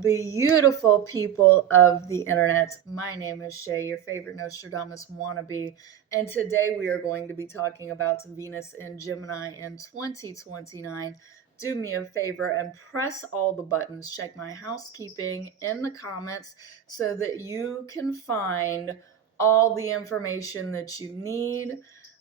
beautiful people of the internet. My name is Shay, your favorite Nostradamus wannabe, and today we are going to be talking about Venus in Gemini in 2029. Do me a favor and press all the buttons. Check my housekeeping in the comments so that you can find all the information that you need.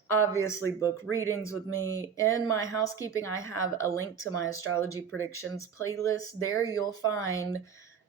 Obviously, book readings with me. In my housekeeping, I have a link to my astrology predictions playlist. There you'll find,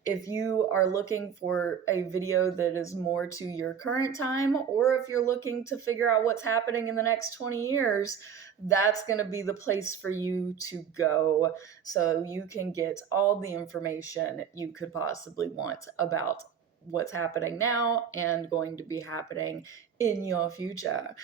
if you are looking for a video that is more to your current time, or if you're looking to figure out what's happening in the next 20 years, that's going to be the place for you to go. So you can get all the information you could possibly want about what's happening now and going to be happening in your future.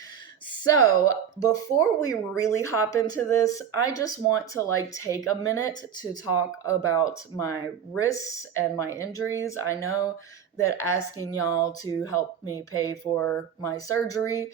So, before we really hop into this, I just want to take a minute to talk about my risks and my injuries. I know that asking y'all to help me pay for my surgery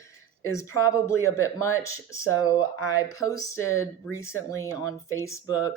is probably a bit much. So, I posted recently on Facebook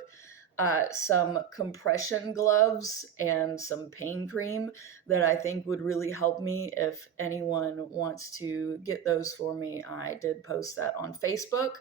some compression gloves and some pain cream that I think would really help me. If anyone wants to get those for me, I did post that on Facebook.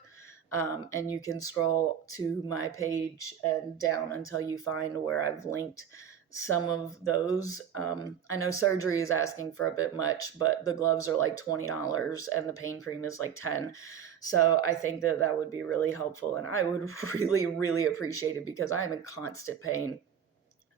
And you can scroll to my page and down until you find where I've linked some of those. I know surgery is asking for a bit much, but the gloves are like $20 and the pain cream is like $10. So I think that that would be really helpful, and I would really, really appreciate it because I am in constant pain.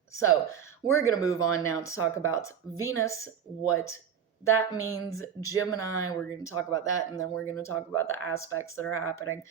So we're going to move on now to talk about Venus, what that means, Gemini. We're going to talk about that, and then we're going to talk about the aspects that are happening.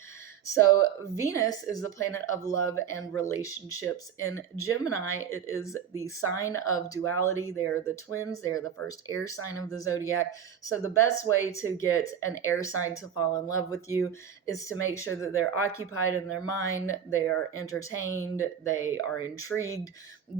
So Venus is the planet of love and relationships. In Gemini, it is the sign of duality. They are the twins. They are the first air sign of the zodiac. So the best way to get an air sign to fall in love with you is to make sure that they're occupied in their mind, they are entertained, they are intrigued.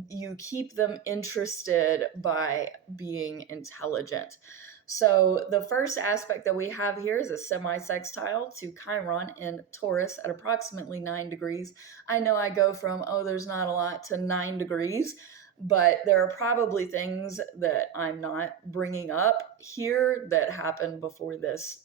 You keep them interested by being intelligent. So the first aspect that we have here is a semi-sextile to Chiron in Taurus at approximately 9 degrees. I know I go from, oh, there's not a lot to 9 degrees, but there are probably things that I'm not bringing up here that happened before this.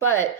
But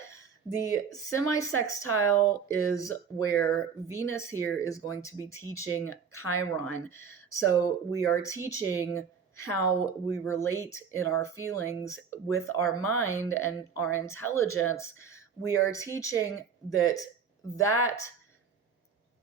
the semi-sextile is where Venus here is going to be teaching Chiron. So we are teaching how we relate in our feelings with our mind and our intelligence. We are teaching that that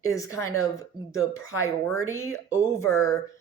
is kind of the priority over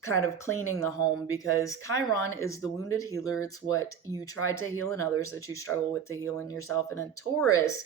kind of cleaning the home, because Chiron is the wounded healer. It's what you try to heal in others that you struggle with to heal in yourself. And in Taurus,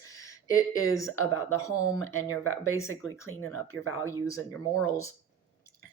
it is about the home, and you're basically cleaning up your values and your morals.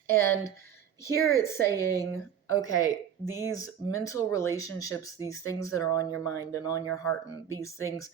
And here it's saying, okay, these mental relationships, these things that are on your mind and on your heart, and these things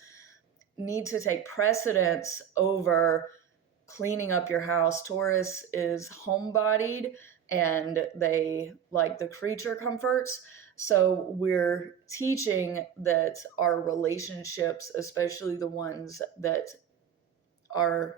need to take precedence over cleaning up your house. Taurus is homebodied and they like the creature comforts. So we're teaching that our relationships, especially the ones that are,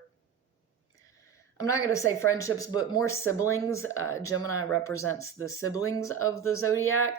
I'm not going to say friendships, but more siblings. Gemini represents the siblings of the zodiac.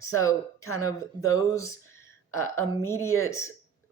So kind of those immediate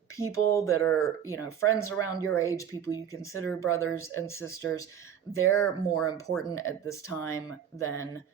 people that are, friends around your age, people you consider brothers and sisters, they're more important at this time than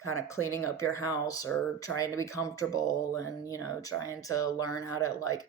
kind of cleaning up your house or trying to be comfortable and, trying to learn how to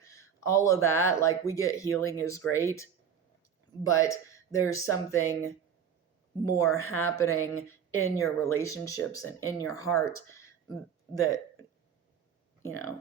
all of that. We get healing is great, but there's something more happening in your relationships and in your heart that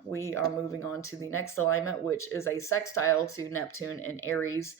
we are moving on to the next alignment, which is a sextile to Neptune in Aries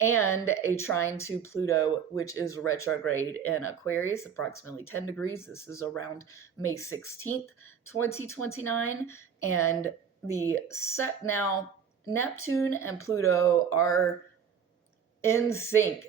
and a trine to Pluto, which is retrograde in Aquarius, approximately 10 degrees. This is around May 16th, 2029. And the set now, Neptune and Pluto are in sync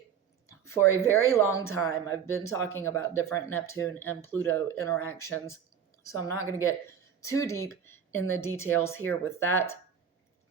for a very long time. I've been talking about different Neptune and Pluto interactions, so I'm not going to get too deep in the details here with that.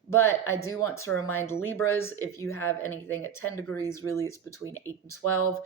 But I do want to remind Libras, if you have anything at 10 degrees, really it's between 8 and 12.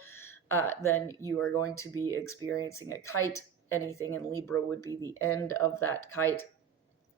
then you are going to be experiencing a kite. Anything in Libra would be the end of that kite.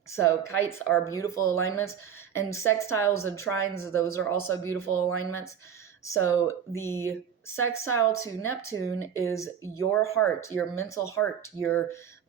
So kites are beautiful alignments, and sextiles and trines, those are also beautiful alignments. So the sextile to Neptune is your heart, your mental heart,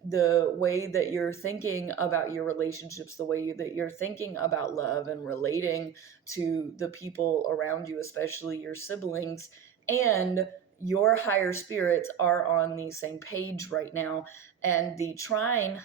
the way that you're thinking about your relationships, the way that you're thinking about love and relating to the people around you, especially your siblings, and your higher spirits are on the same page right now. And the trine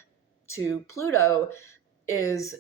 to Pluto is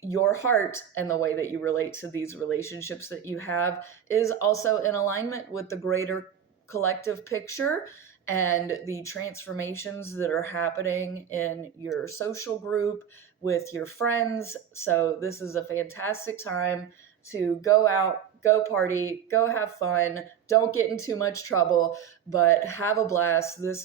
your heart, and the way that you relate to these relationships that you have is also in alignment with the greater collective picture and the transformations that are happening in your social group with your friends. So this is a fantastic time to go out, go party, go have fun, don't get in too much trouble, but have a blast. This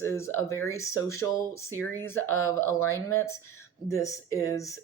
is a very social series of alignments. This is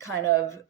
kind of,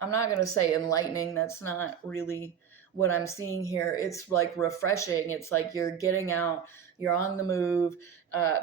I'm not going to say enlightening. That's not really what I'm seeing here. It's like refreshing. It's like you're getting out, you're on the move,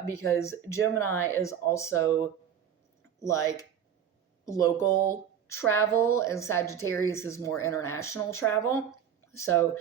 because Gemini is also like local travel, and Sagittarius is more international travel. So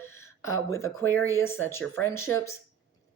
with Aquarius, that's your friendships.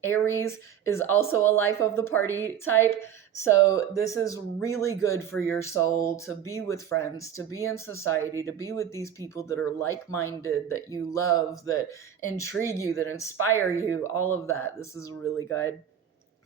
Aries is also a life of the party type. So this is really good for your soul to be with friends, to be in society, to be with these people that are like-minded, that you love, that intrigue you, that inspire you, all of that. This is really good.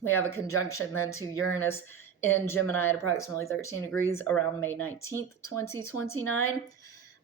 We have a conjunction then to Uranus in Gemini at approximately 13 degrees around May 19th, 2029.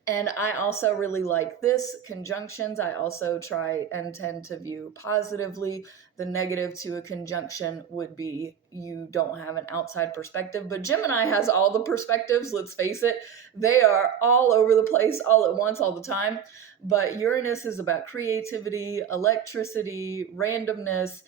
And I also really like this conjunctions. I also try and tend to view positively. The negative to a conjunction would be you don't have an outside perspective. But Gemini has all the perspectives, let's face it. They are all over the place, all at once, all the time. But Uranus is about creativity, electricity, randomness,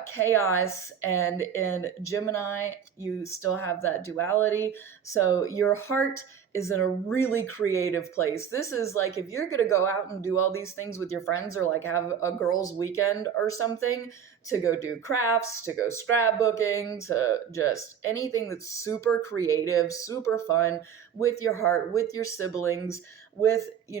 chaos. And in Gemini, you still have that duality. So your heart is in a really creative place. This is like if you're gonna go out and do all these things with your friends, or like have a girls' weekend or something, to go do crafts, to go scrapbooking, to just anything that's super creative, super fun, with your heart, with your siblings, with, you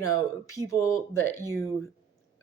know, people that you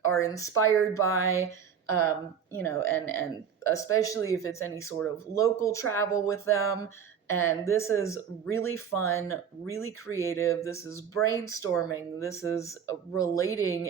are inspired by, and especially if it's any sort of local travel with them. And this is really fun, really creative. This is brainstorming. This is relating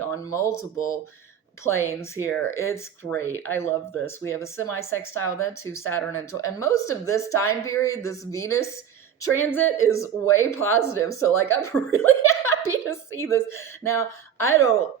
on multiple planes here. It's great. I love this. We have a semi-sextile then to Saturn, and most of this time period, this Venus transit is way positive. So like, I'm really happy to see this. Now, I don't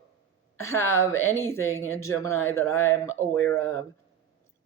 have anything in Gemini that I'm aware of.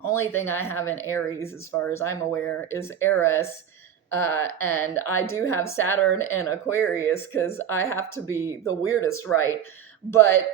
Only thing I have in Aries, as far as I'm aware, is Eris. And I do have Saturn and Aquarius because I have to be the weirdest, right? But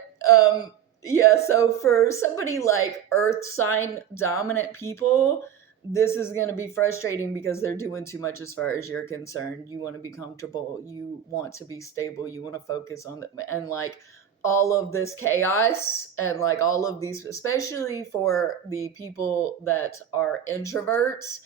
yeah, so for somebody like Earth sign dominant people, this is going to be frustrating because they're doing too much as far as you're concerned. You want to be comfortable, you want to be stable, you want to focus on and like all of this chaos and like all of these, especially for the people that are introverts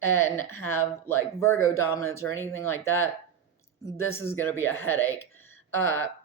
and have like Virgo dominance or anything like that, this is going to be a headache.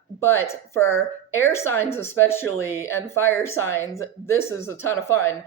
But for air signs especially and fire signs, this is a ton of fun.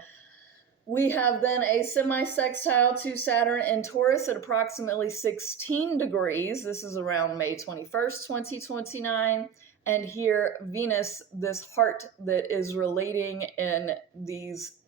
We have then a semi-sextile to Saturn in Taurus at approximately 16 degrees. This is around May 21st, 2029. And here, Venus, this heart that is relating in these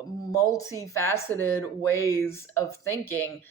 multifaceted ways of thinking,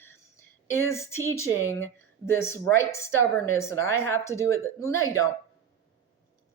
is teaching this right stubbornness, and I have to do it. No, you don't.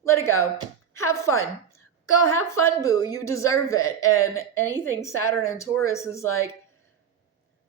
Let it go. Have fun. Go have fun, boo. You deserve it. And anything Saturn and Taurus is like,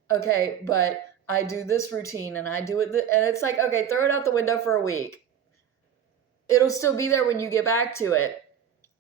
okay, but I do this routine and I do it. And it's like, okay, throw it out the window for a week. It'll still be there when you get back to it.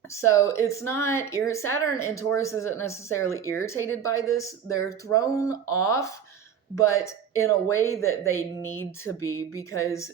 So it's not, Saturn and Taurus isn't necessarily irritated by this. They're thrown off, but in a way that they need to be, because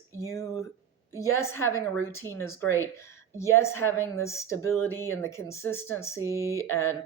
yes, having a routine is great. yes, having the stability and the consistency and,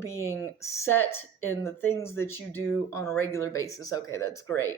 being set in the things that you do on a regular basis, okay, that's great.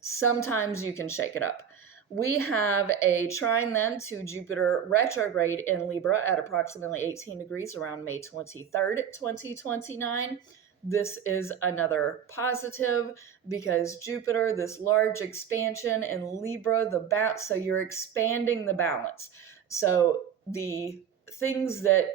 Sometimes you can shake it up. We have a trine then to Jupiter retrograde in Libra at approximately 18 degrees around May 23rd, 2029. This is another positive because Jupiter, this large expansion in Libra, so you're expanding the balance. So the things that,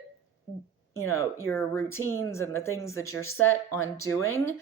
your routines and the things that you're set on doing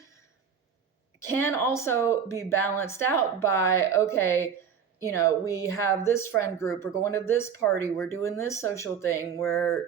can also be balanced out by, okay, we have this friend group, we're going to this party, we're doing this social thing, we're,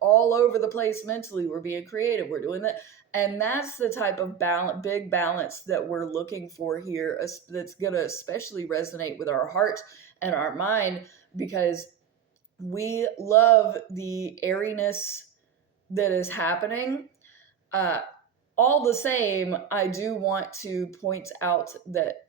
all over the place mentally, we're being creative, we're doing that. And that's the type of big balance that we're looking for here, that's going to especially resonate with our heart and our mind, because we love the airiness that is happening. All the same, I do want to point out that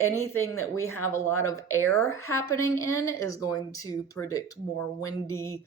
anything that we have a lot of air happening in is going to predict more windy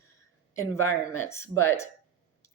environments. But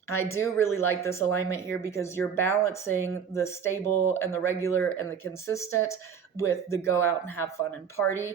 I do really like this alignment here because you're balancing the stable and the regular and the consistent with the go out and have fun and party.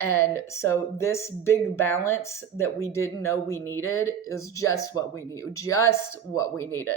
And so this big balance that we didn't know we needed is just what we needed.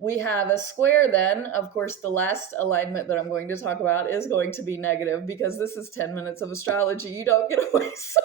We have a square then. Of course, the last alignment that I'm going to talk about is going to be negative because this is 10 minutes of astrology. You don't get away so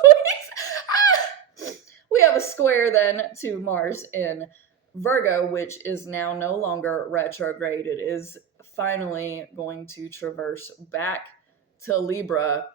easy. We have a square then to Mars in Virgo, which is now no longer retrograde. It is finally going to traverse back to Libra.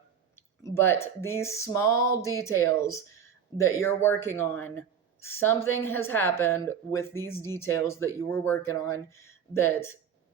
But these small details that you're working on, something has happened with these details that you were working on that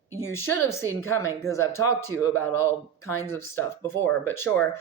you should have seen coming, because I've talked to you about all kinds of stuff before. But sure,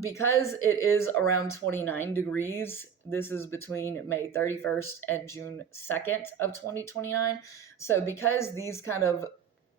because it is around 29 degrees, this is between May 31st and June 2nd of 2029. So because these kind of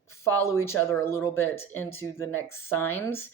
follow each other a little bit into the next signs,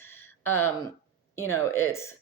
it's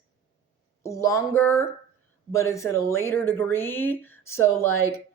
longer, but it's at a later degree. So, like,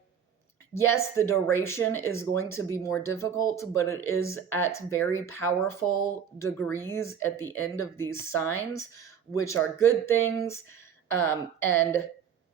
yes, the duration is going to be more difficult, but it is at very powerful degrees at the end of these signs, which are good things. And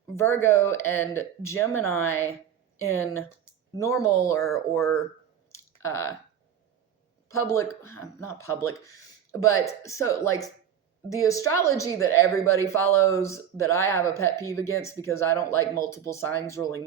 Virgo and Gemini in normal or not public, but so like the astrology that everybody follows, that I have a pet peeve against because I don't like multiple signs ruling,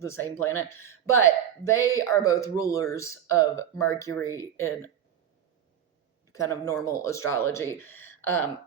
the same planet, but they are both rulers of Mercury in kind of normal astrology.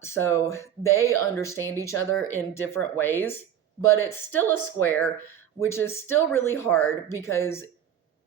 So they understand each other in different ways, but it's still a square, which is still really hard because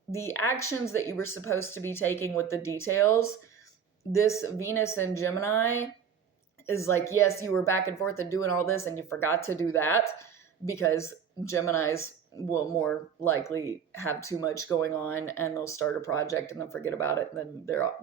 the actions that you were supposed to be taking with the details, this Venus in Gemini is like, yes, you were back and forth and doing all this and you forgot to do that, because Geminis will more likely have too much going on and they'll start a project and then forget about it and then they're all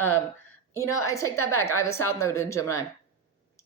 I take that back. I have a South Node in Gemini.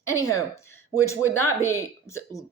Anywho, which would not be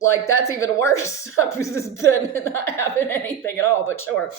like, that's even worse than not having anything at all, but sure.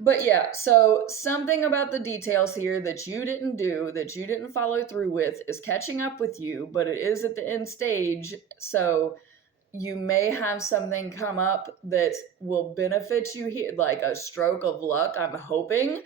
But yeah, so something about the details here that you didn't do, that you didn't follow through with, is catching up with you, but it is at the end stage. So you may have something come up that will benefit you here, like a stroke of luck, I'm hoping.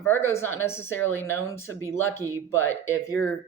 Virgo's not necessarily known to be lucky, but if you're,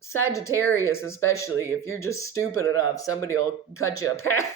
Sagittarius especially, if you're just stupid enough, somebody will cut you a path.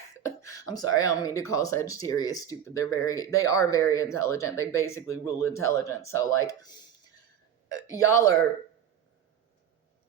I'm sorry, I don't mean to call Sagittarius stupid. They are very intelligent. They basically rule intelligence. So like, y'all are,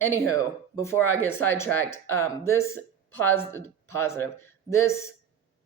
anywho, before I get sidetracked, this positive, this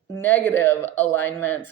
negative alignment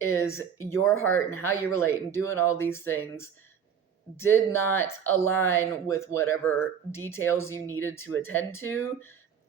is your heart and how you relate and doing all these things did not align with whatever details you needed to attend to.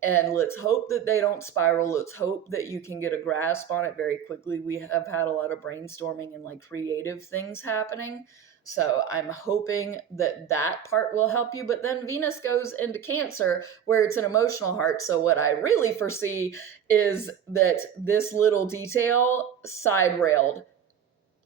And let's hope that they don't spiral. Let's hope that you can get a grasp on it very quickly. We have had a lot of brainstorming and like creative things happening. So I'm hoping that that part will help you. But then Venus goes into Cancer, where it's an emotional heart. So what I really foresee is that this little detail side railed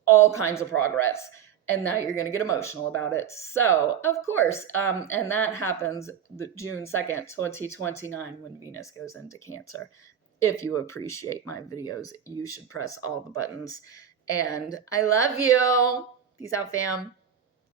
all kinds of progress. And now you're going to get emotional about it. So, of course, and that happens June 2nd, 2029, when Venus goes into Cancer. If you appreciate my videos, you should press all the buttons. And I love you. Peace out, fam.